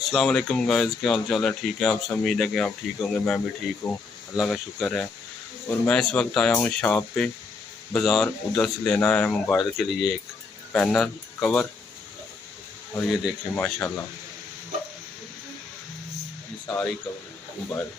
अस्सलाम वालेकुम गाइस, क्या हाल चाल है? ठीक है, आप सब उम्मीद है कि आप ठीक होंगे। मैं भी ठीक हूँ, अल्लाह का शुक्र है। और मैं इस वक्त आया हूँ शॉप पे, बाज़ार। उधर से लेना है मोबाइल के लिए एक पैनल कवर। और ये देखिए माशाल्लाह, ये सारी कवर मोबाइल,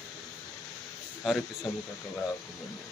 हर किस्म का कवर आपको मिल जाएगा।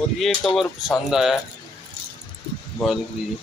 और ये कवर पसंद आया मोबाइल के लिए।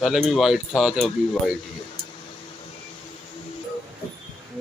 पहले भी वाइट था तो अभी वाइट ही है।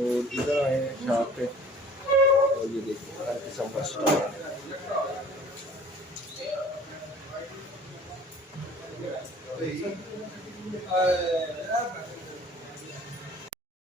और इधर आए हैं शॉप पे, और ये देखिए हर किस्म का स्टॉक है।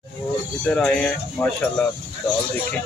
और इधर आए हैं माशाल्लाह, दाल देखें।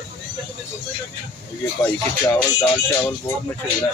ये भाई के चावल, दाल चावल बहुत मशहूर है।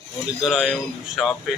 और इधर आए हूँ शॉप पे,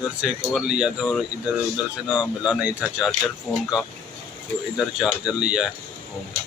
उधर से कवर लिया था और इधर उधर से ना मिला नहीं था चार्जर फ़ोन का, तो इधर चार्जर लिया है फ़ोन का।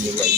ये भाई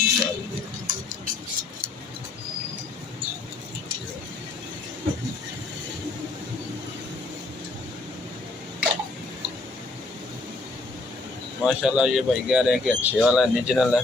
माशाल्लाह, ये भाई कह रहे हैं कि अच्छे वाला ओरिजिनल है,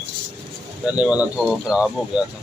पहले वाला तो ख़राब हो गया था।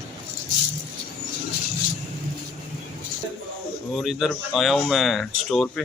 और इधर आया हूँ मैं स्टोर पे,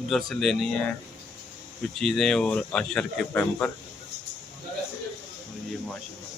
उधर से लेनी है कुछ चीज़ें और आशर के पैम्पर। और ये माशाल्लाह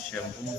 शैम्पू।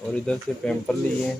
और इधर से पैम्पर लिए हैं।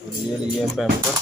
और ये लिए पैम्पर।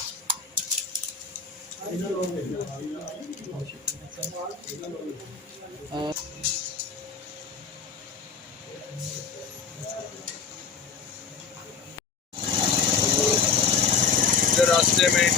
इधर रास्ते में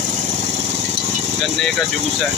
गन्ने का जूस है,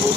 वो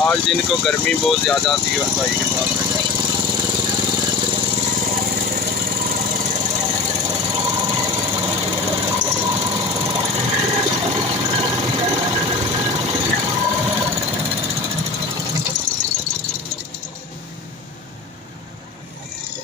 आज दिन को गर्मी बहुत ज़्यादा थी और भाई के साथ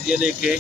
ये देखे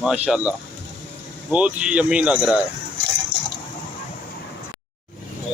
माशाल्लाह बहुत ही यमी लग रहा है।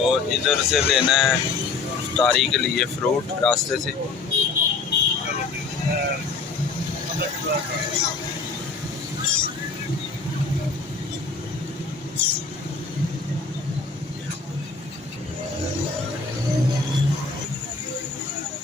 और इधर से लेना है इफ्तारी के लिए फ्रूट रास्ते से।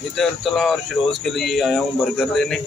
इधर तला और शरोज के लिए आया हूँ बर्गर लेने।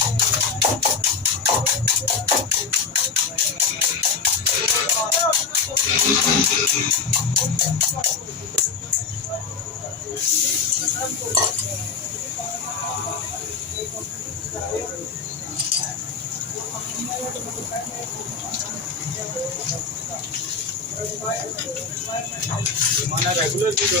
रेगुलर भी हो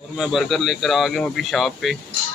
और मैं बर्गर लेकर आ गया हूँ अभी शॉप पे।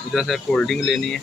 उधर से कोल्ड ड्रिंक लेनी है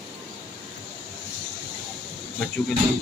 बच्चों के लिए।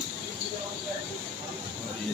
और ये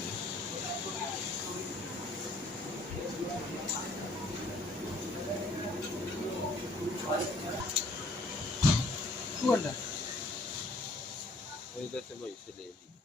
इधर से भाई से ले ली।